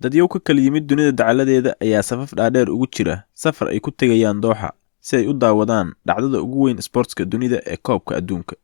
dadyow ka kala yimid dunida dacaladeeda ayaa safaf dhaadheer ugu jira safar ay ku tegayaan Dooxa si ay u daawadaan dhacdada ugu weyn sportska dunida ee koobka adduunka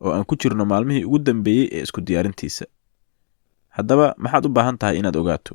oo aan ku jirno maalmihii ugu dambeeyay ee isku diyaarintiisa. Haddaba maxaad u baahan tahay inaad ogaato?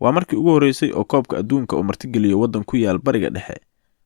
Waa markii ugu horeysay oo koobka adduunka uu martigeliyo waddan ku yaal Bariga Dhexe,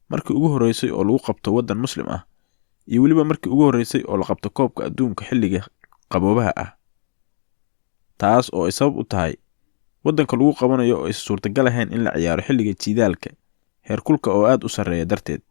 markii ugu horeysay oo lagu qabto waddan Muslim ah, iyo weliba markii ugu horeysay oo la qabto koobka adduunka xilliga qaboobaha ah. Taas oo ay sabab u tahay waddanka lagu qabanayo oo ay suurtagal ahayn in la ciyaaro xilliga jiilaalka, heerkulka oo aad u sarreeya darteed.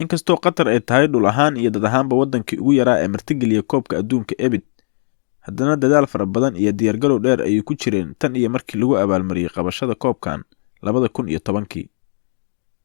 Inkastoo Qatar ay tahay dhul ahaan iyo dad ahaanba waddankii ugu yaraa ee martigeliya koobka adduunka ebid, haddana dadaal fara badan iyo diyaargarow dheer ayay ku jireen tan iyo markii lagu abaalmariyay qabashada koobkan 2010,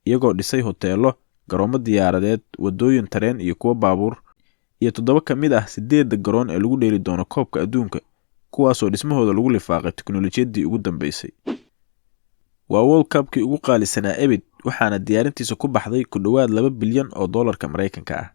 iyagoo dhisay hoteelo, garoomo diyaaradeed, wadooyin tareen iyo kuwa baabuur, iyo 7 ka mid ah 8 garoon ee lagu dheeli doono koobka adduunka, kuwaasoo dhismahooda lagu lifaaqay tiknoolajiyadii ugu dambeysay. Waa World Cup-kii ugu qaalisanaa ebid, waxaana diyaarintiisa ku baxday ku dhowaad $2 bilyan oo doolarka Mareykanka ah.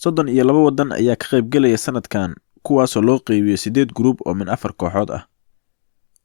32 waddan ayaa ka qaybgelaya sanadkan, kuwaasoo loo qeybiyay 8 group oo min 4 kooxood ah.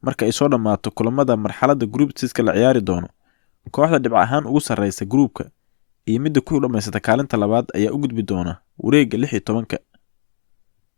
Marka ay soo dhammaato kulamada marxaladda group stage-ka la ciyaari doono, kooxda dhibco ahaan ugu sarreysa groupka iyo midda ku dhamaysata kaalinta labaad ayaa u gudbi doona wareegga 16,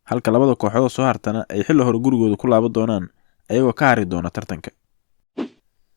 halka labada kooxood soo hartana ay xilli hore gurigooda ku laaban doonaan ayagoo ka hari doona tartanka.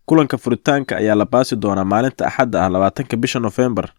Kulanka furitaanka ayaa la baasi doonaa maalinta Axadda ah 20 bisha November,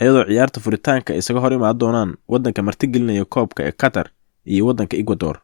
iyadoo ciyaarta furitaanka ay isaga hor imaan doonaan waddanka martigelinaya koobka ee Qatar iyo waddanka Ecuador.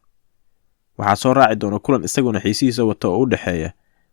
Waxaa soo raaci doona kulan isaguna xiisihiisa wata oo u dhexeeya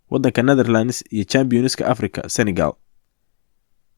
waddanka Netherlands iyo Championska Africa Senegal.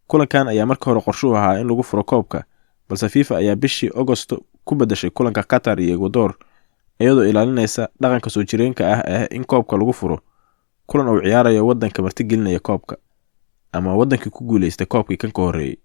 Kulankan ayaa marka hore qorshuhu ahaa in lagu furo koobka, balse FIFA ayaa bishii Agosto ku bedeshay kulanka Qatar iyo Ecuador iyadoo ilaalinaysa dhaqanka soo jireenka ah in koobka lagu furo kulan uu ciyaarayo waddanka martigelinaya koobka ama waddankii ku guuleystay koobkii kan ka horeeyay.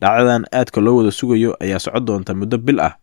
Dhacdadan aadka loo wada sugayo ayaa socon doonta muddo bil ah,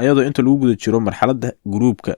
iyadoo inta lagu guda jiro marxaladda gruupka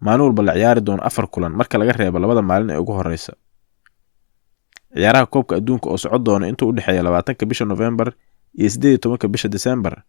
maalin walba la ciyaari doono 4 kulan marka laga reebo 2 maalin ee ugu horeysa. Ciyaaraha koobka adduunka oo socon doona inta u dhexeeya 20 bisha November iyo 18 bisha December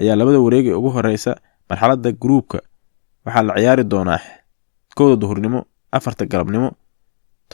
ayaa labada wareeg ee ugu horeysa marxaladda gruupka waxaa la ciyaari doonaa 1 duhurnimo, 4 galabnimo,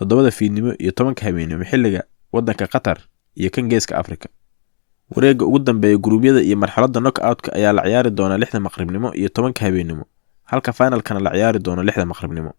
7 fiidnimo iyo 10 habeenimo xilliga waddanka Qatar iyo kan geeska Afrika. Wareegga ugu dambeeya gruubyada iyo marxaladda knockout-ka ayaa la ciyaari doonaa 6 maqribnimo iyo 10 habeenimo, halka finalkana la ciyaari doono 6 maqribnimo.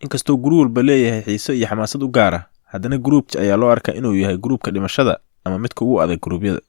Inkastoo group walba leeyahay xiiso iyo xamaasad u gaar ah, haddana groupka ayaa loo arkaa inuu yahay groupka dhimashada ama midka ugu adag gruubyada.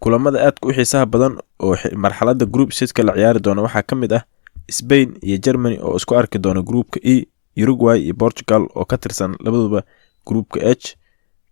Kulamada aadka u xiisaha badan oo marxaladda group stage-ka la ciyaari doono waxaa ka mid ah Spain iyo Germany oo isku arki doona groupka E, Uruguay iyo Portugal oo ka tirsan labaduba groupka H,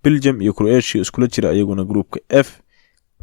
Belgium iyo Croatia iskula jira ayaguna groupka F,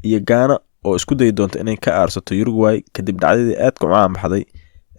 iyo Ghana oo isku dayi doonta inay ka aarsato Uruguay kadib dhacdadii aadka u caan baxday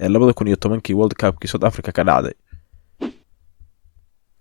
ee 2010 World Cup-kii South Africa ka dhacday.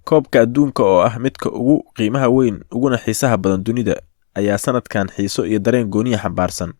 Koobka adduunka oo ah midka ugu qiimaha weyn uguna xiisaha badan dunida ayaa sanadkan xiiso iyo dareen gooniya xambaarsan,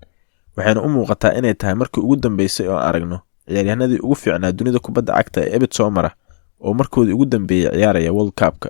waxayna u muuqataa inay tahay markii ugu dambeysay oo aragno ciyaaryahanadii ugu fiicnaa dunida kubadda cagta ee ebid soo mara oo markoodii ugu dambeeyay ciyaaraya World Cup-ka.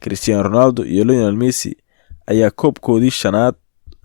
Cristiano Ronaldo iyo Lionel Messi ayaa koobkoodii 5aad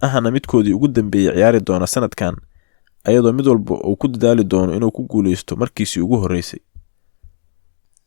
ahna midkoodii ugu dambeeyay ciyaari doona sanadkan, iyadoo mid walba uu ku dadaali doono inuu ku guuleysto markiisii ugu horeysay.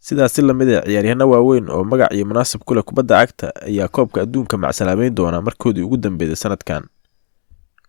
Sidaas si lamid ah ciyaaryahano waaweyn oo magac iyo munaasab ku leh kubadda cagta ayaa koobka adduunka macsalaameyn doona markoodii ugu dambeeyay sanadkan.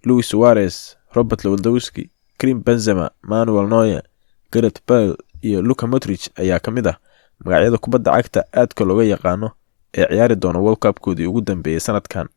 Luis Suarez, Robert Lewandowski, Karim Benzema, Manuel Neuer, Gareth Bale iyo Luka Modric ayaa ka mid ah magacyada kubadda cagta aadka looga yaqaano ee ciyaari doona World Cup-koodii ugu dambeeyay sanadkan.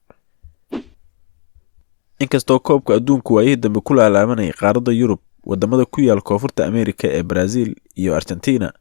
Inkastoo koobka adduunku waayihii dambe ku laalaabanayay qaaradda Yurub, wadamada ku yaal koonfurta Ameerika ee Brazil iyo Argentina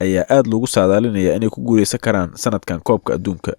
ayaa aad loogu saadaalinayaa inay ku guuleysan karaan sanadkan koobka adduunka.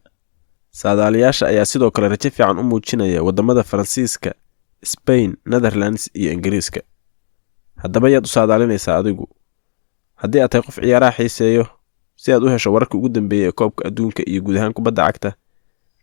Saadaaliyaasha ayaa sidoo kale rajo fiican u muujinaya wadamada Faransiiska, Spain, Netherlands iyo Ingiriiska. Haddaba yaad u saadaalinaysaa adigu? Haddii aad tahay qof ciyaaraha xiiseeyo, si aad u hesho wararka ugu dambeeyay ee koobka adduunka iyo guud ahaan kubadda cagta,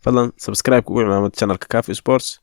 fadlan subscribe ugu cimaamad channelka CAF Sports.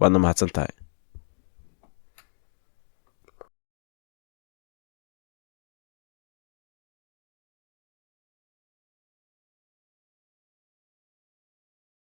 waadna mahadsantahay.